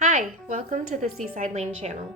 Hi, welcome to the Seaside Lane channel.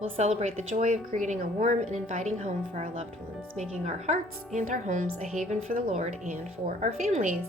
We'll celebrate the joy of creating a warm and inviting home for our loved ones, making our hearts and our homes a haven for the Lord and for our families.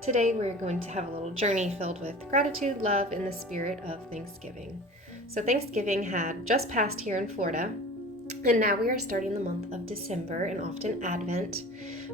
Today we're going to have a little journey filled with gratitude, love, and the spirit of Thanksgiving. So Thanksgiving had just passed here in Florida, and now we are starting the month of December and often Advent.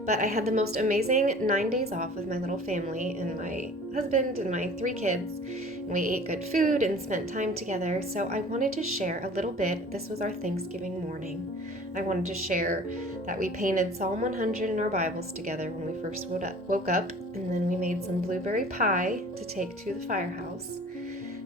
But I had the most amazing 9 days off with my little family and my husband and my 3 kids. And we ate good food and spent time together. So I wanted to share a little bit. This was our Thanksgiving morning. I wanted to share that we painted Psalm 100 in our Bibles together when we first woke up. And then we made some blueberry pie to take to the firehouse.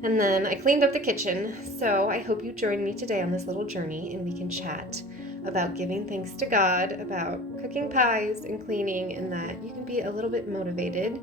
And then I cleaned up the kitchen, so I hope you join me today on this little journey and we can chat about giving thanks to God, about cooking pies and cleaning, and that you can be a little bit motivated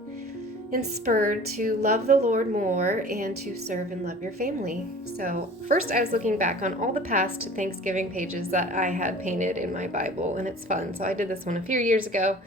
and spurred to love the Lord more and to serve and love your family. So first I was looking back on all the past Thanksgiving pages that I had painted in my Bible, and it's fun. So I did this one a few years ago,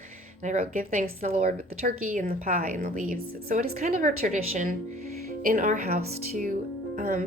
and I wrote, "Give thanks to the Lord," with the turkey and the pie and the leaves. So it is kind of our tradition in our house to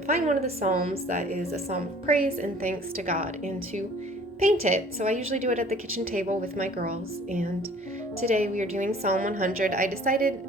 find one of the Psalms that is a psalm of praise and thanks to God and to paint it. So I usually do it at the kitchen table with my girls, and today we are doing Psalm 100. I decided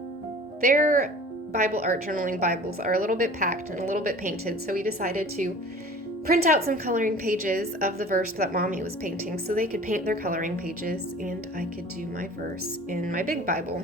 their Bible art journaling Bibles are a little bit packed and a little bit painted, so we decided to print out some coloring pages of the verse that Mommy was painting so they could paint their coloring pages and I could do my verse in my big Bible.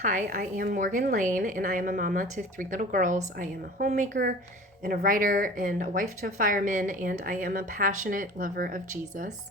Hi, I am Morgan Lane, and I am a mama to 3 little girls. I am a homemaker and a writer and a wife to a fireman, and I am a passionate lover of Jesus.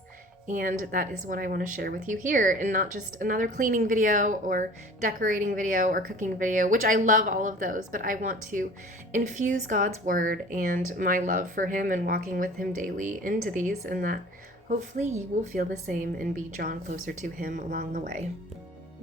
And that is what I want to share with you here, and not just another cleaning video or decorating video or cooking video, which I love all of those, but I want to infuse God's word and my love for him and walking with him daily into these, and that hopefully you will feel the same and be drawn closer to him along the way.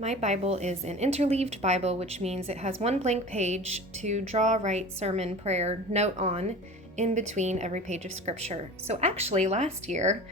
My Bible is an interleaved Bible, which means it has one blank page to draw, write, sermon, prayer, note on in between every page of scripture. So actually last year,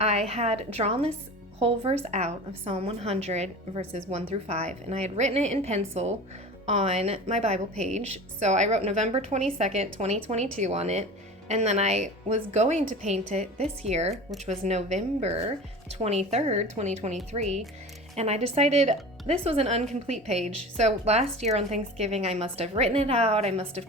I had drawn this whole verse out of Psalm 100, verses 1 through 5, and I had written it in pencil on my Bible page. So I wrote November 22nd, 2022 on it, and then I was going to paint it this year, which was November 23rd, 2023, and I decided this was an incomplete page. So last year on Thanksgiving, I must have written it out, I must have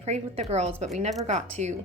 prayed with the girls, but we never got to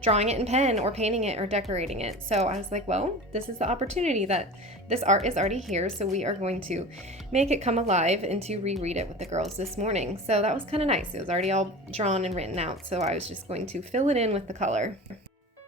drawing it in pen or painting it or decorating it. So I was like, well, this is the opportunity that this art is already here, so we are going to make it come alive and to reread it with the girls this morning. So that was kind of nice. It was already all drawn and written out, so I was just going to fill it in with the color.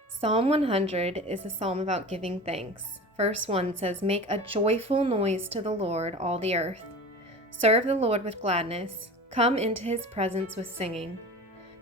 Psalm 100 is a psalm about giving thanks. Verse 1 says, "Make a joyful noise to the Lord, all the earth. Serve the Lord with gladness. Come into his presence with singing.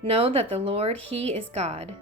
Know that the Lord, he is God.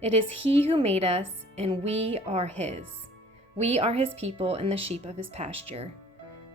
It is he who made us, and we are his. We are his people and the sheep of his pasture.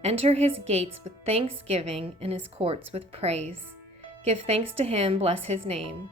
Enter his gates with thanksgiving and his courts with praise. Give thanks to him, bless his name.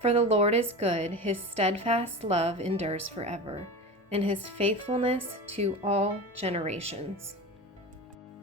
For the Lord is good, his steadfast love endures forever, and his faithfulness to all generations."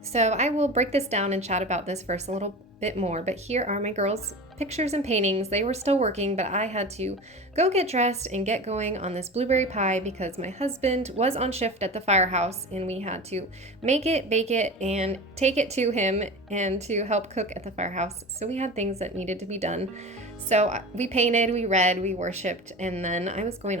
So I will break this down and chat about this verse a little bit more, but here are my girls' pictures and paintings. They were still working, but I had to go get dressed and get going on this blueberry pie because my husband was on shift at the firehouse and we had to make it, bake it, and take it to him and to help cook at the firehouse. So we had things that needed to be done. So we painted, we read, we worshiped, and then I was going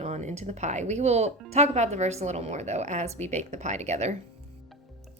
on into the pie. We will talk about the verse a little more though as we bake the pie together.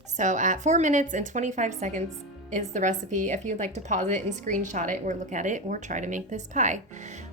So at 4 minutes and 25 seconds is the recipe if you'd like to pause it and screenshot it or look at it or try to make this pie.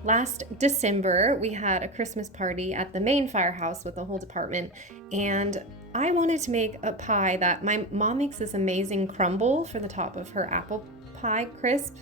Last December, we had a Christmas party at the main firehouse with the whole department, and I wanted to make a pie that my mom makes this amazing crumble for the top of her apple pie crisp,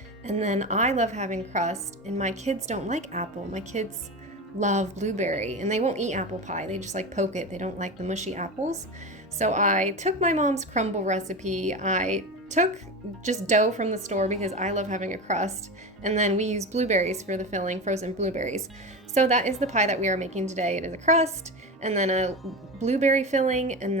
and then I love having crust, and my kids don't like apple. My kids love blueberry, and they won't eat apple pie. They just like poke it. They don't like the mushy apples. So I took my mom's crumble recipe. I took just dough from the store because I love having a crust, and then we use blueberries for the filling, frozen blueberries. So that is the pie that we are making today. It is a crust and then a blueberry filling and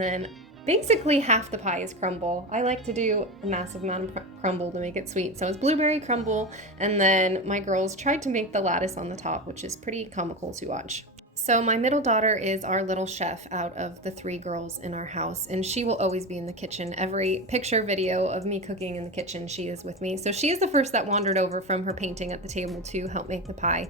then basically half the pie is crumble. I like to do a massive amount of crumble to make it sweet. So it's blueberry crumble, and then my girls tried to make the lattice on the top, which is pretty comical to watch. So my middle daughter is our little chef out of the 3 girls in our house, and she will always be in the kitchen. Every picture video of me cooking in the kitchen, she is with me. So she is the first that wandered over from her painting at the table to help make the pie.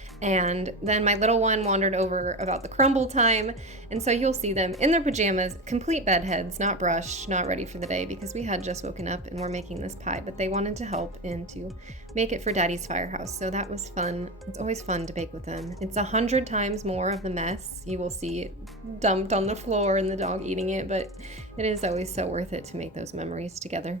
And then my little one wandered over about the crumble time. And so you'll see them in their pajamas, complete bedheads, not brushed, not ready for the day, because we had just woken up and we're making this pie, but they wanted to help and to make it for Daddy's Firehouse. So that was fun. It's always fun to bake with them. It's 100 times more of the mess. You will see it dumped on the floor and the dog eating it, but it is always so worth it to make those memories together.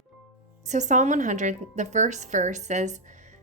So Psalm 100, the first verse says,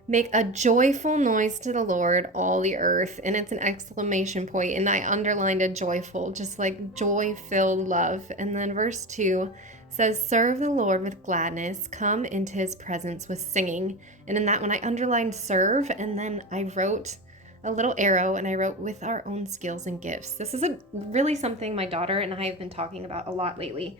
"Make a joyful noise to the Lord, all the earth." And it's an exclamation point, and I underlined a joyful, just like joy-filled love. And then verse 2 says, "Serve the Lord with gladness, come into his presence with singing." And in that one, I underlined serve, and then I wrote a little arrow, and I wrote with our own skills and gifts. This is really something my daughter and I have been talking about a lot lately.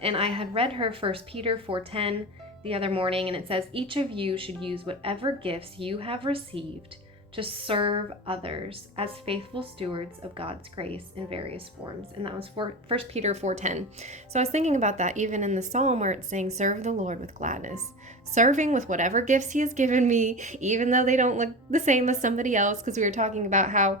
And I had read her 1 Peter 4:10 the other morning, and it says, "Each of you should use whatever gifts you have received to serve others as faithful stewards of God's grace in various forms." And that was 1 Peter 4:10. So I was thinking about that even in the psalm where it's saying, serve the Lord with gladness. Serving with whatever gifts he has given me, even though they don't look the same as somebody else, because we were talking about how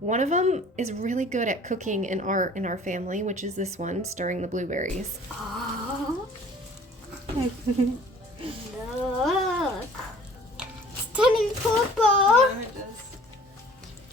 one of them is really good at cooking in our family, which is this one, stirring the blueberries. Oh. Look. It's turning purple. Yeah, it does.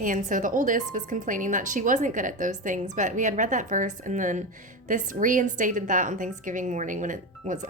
And so the oldest was complaining that she wasn't good at those things, but we had read that verse, and then this reinstated that on Thanksgiving morning when it was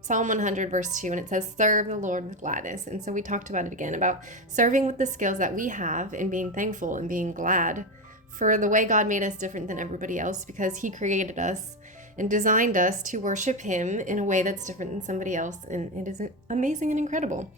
Psalm 100 verse 2, and it says, "Serve the Lord with gladness." And so we talked about it again, about serving with the skills that we have and being thankful and being glad for the way God made us different than everybody else, because he created us and designed us to worship him in a way that's different than somebody else, and it is amazing and incredible.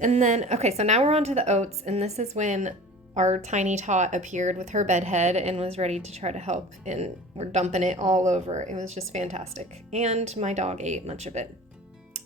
And then, okay, so now we're on to the oats, and this is when our tiny tot appeared with her bed head and was ready to try to help, and we're dumping it all over. It was just fantastic, and my dog ate much of it.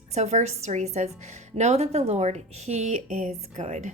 So verse 3 says, "Know that the Lord, he is good,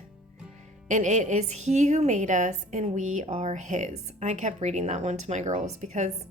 and it is he who made us, and we are his." I kept reading that one to my girls because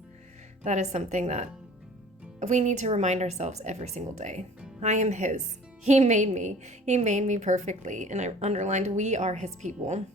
that is something that we need to remind ourselves every single day. I am his. He made me. He made me perfectly. And I underlined, we are his people.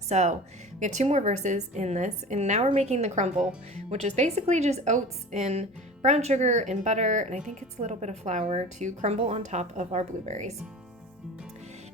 So we have 2 more verses in this. And now we're making the crumble, which is basically just oats and brown sugar and butter. And I think it's a little bit of flour to crumble on top of our blueberries.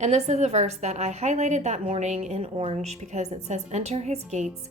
And this is a verse that I highlighted that morning in orange because it says, "Enter his gates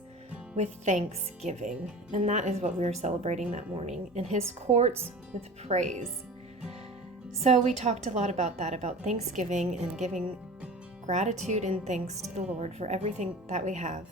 with thanksgiving." And that is what we were celebrating that morning. "In his courts with praise." So we talked a lot about that, about Thanksgiving and giving gratitude and thanks to the Lord for everything that we have.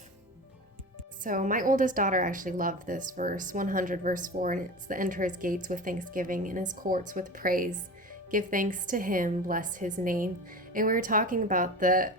So my oldest daughter actually loved this verse, 100 verse 4, and it's the "Enter his gates with thanksgiving, in his courts with praise. Give thanks to him, bless his name." And we were talking about the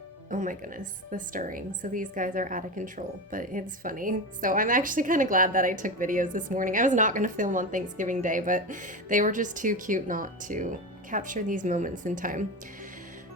stirring. So these guys are out of control, but it's funny. So I'm actually kind of glad that I took videos this morning. I was not going to film on Thanksgiving Day, but they were just too cute not to capture these moments in time.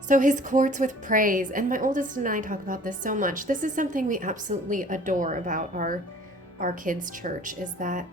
So his courts with praise. And my oldest and I talk about this so much. This is something we absolutely adore about our kids' church, is that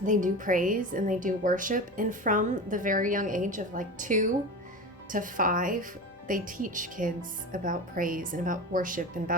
they do praise and they do worship. And from the very young age of like 2 to 5, they teach kids about praise and about worship and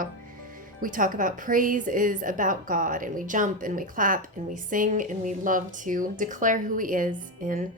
we talk about praise is about God, and we jump and we clap and we sing and we love to declare who he is, and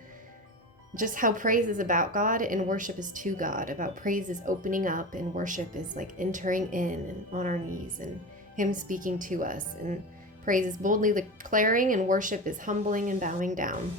just how praise is about God and worship is to God. About praise is opening up and worship is like entering in and on our knees and him speaking to us, and praise is boldly declaring and worship is humbling and bowing down.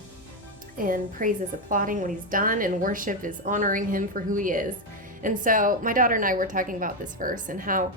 And praise is applauding what he's done, and worship is honoring him for who he is. And so my daughter and I were talking about this verse and how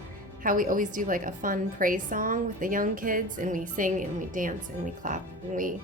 we always do like a fun praise song with the young kids, and we sing and we dance and we clap and we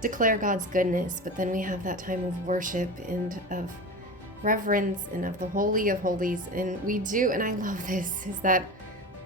declare God's goodness, but then we have that time of worship and of reverence and of the Holy of Holies. And we do, and I love this, is that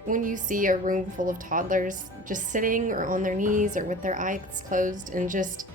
when you see a room full of toddlers just sitting or on their knees or with their eyes closed and just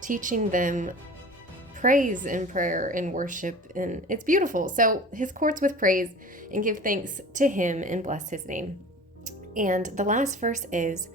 teaching them praise and prayer and worship, and it's beautiful. So his courts with praise, and give thanks to him and bless his name. And the last verse is,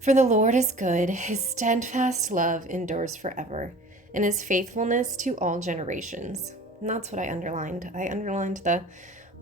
"For the Lord is good, his steadfast love endures forever, and his faithfulness to all generations." And that's what I underlined. I underlined the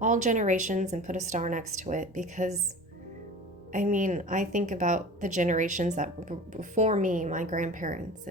all generations and put a star next to it, because I mean, I think about the generations that were before me, my grandparents,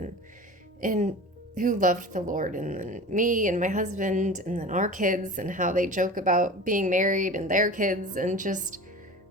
and who loved the Lord, and then me and my husband, and then our kids, and how they joke about being married and their kids, and just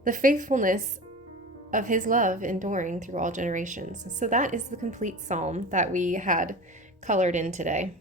the faithfulness of his love enduring through all generations. So that is the complete psalm that we had colored in today.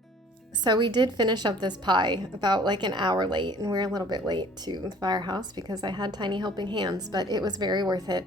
So we did finish up this pie about like an hour late, and we're a little bit late to the firehouse because I had tiny helping hands, but it was very worth it.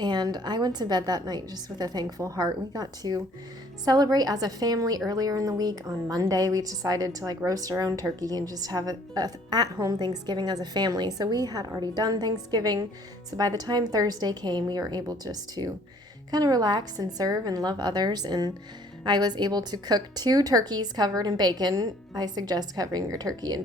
And I went to bed that night just with a thankful heart. We got to celebrate as a family earlier in the week. On Monday, we decided to like roast our own turkey and just have a at-home Thanksgiving as a family. So we had already done Thanksgiving. So by the time Thursday came, we were able just to kind of relax and serve and love others. And I was able to cook 2 turkeys covered in bacon. I suggest covering your turkey in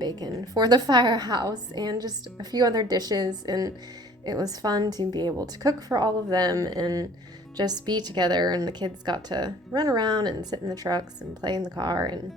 bacon for the firehouse, and just a few other dishes. And it was fun to be able to cook for all of them and just be together, and the kids got to run around and sit in the trucks and play in the car, and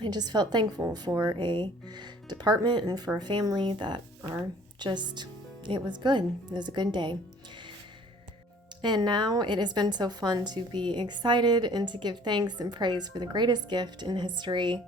I just felt thankful for a department and for a family that are just, it was good. It was a good day. And now it has been so fun to be excited and to give thanks and praise for the greatest gift in history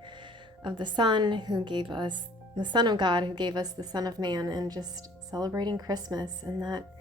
of the Son who gave us, the Son of God who gave us the Son of Man, and just celebrating Christmas, and that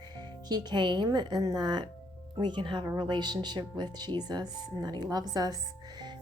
he came, and that we can have a relationship with Jesus, and that he loves us,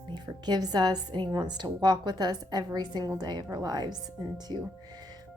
and he forgives us, and he wants to walk with us every single day of our lives, and to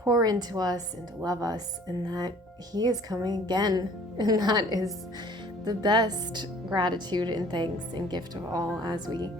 pour into us and to love us, and that he is coming again. And that is the best gratitude and thanks and gift of all as we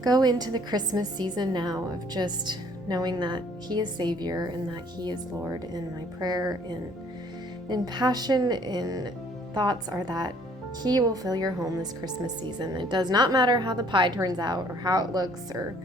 go into the Christmas season now, of just knowing that he is Savior and that he is Lord. And my prayer and passion and thoughts are that he will fill your home this Christmas season. It does not matter how the pie turns out or how it looks or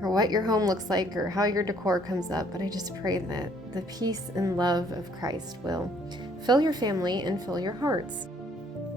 what your home looks like or how your decor comes up, but I just pray that the peace and love of Christ will fill your family and fill your hearts.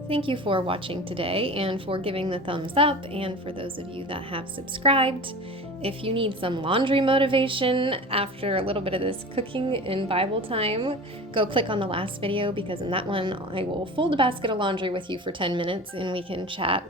Thank you for watching today and for giving the thumbs up, and for those of you that have subscribed. If you need some laundry motivation after a little bit of this cooking and Bible time, go click on the last video, because in that one I will fold a basket of laundry with you for 10 minutes and we can chat.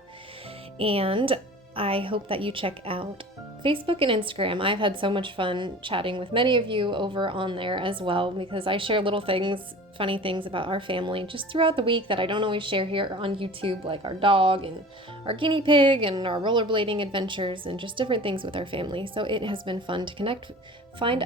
And I hope that you check out Facebook and Instagram. I've had so much fun chatting with many of you over on there as well, because I share little things, funny things about our family just throughout the week that I don't always share here on YouTube, like our dog and our guinea pig and our rollerblading adventures and just different things with our family. So it has been fun to connect. Find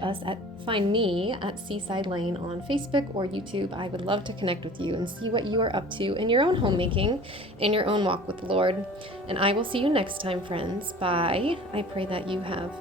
me at Seaside Lane on Facebook or YouTube. I would love to connect with you and see what you are up to in your own homemaking, in your own walk with the Lord. And I will see you next time, friends. Bye. I pray that you have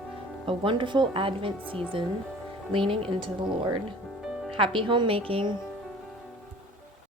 a wonderful Advent season leaning into the Lord. Happy homemaking.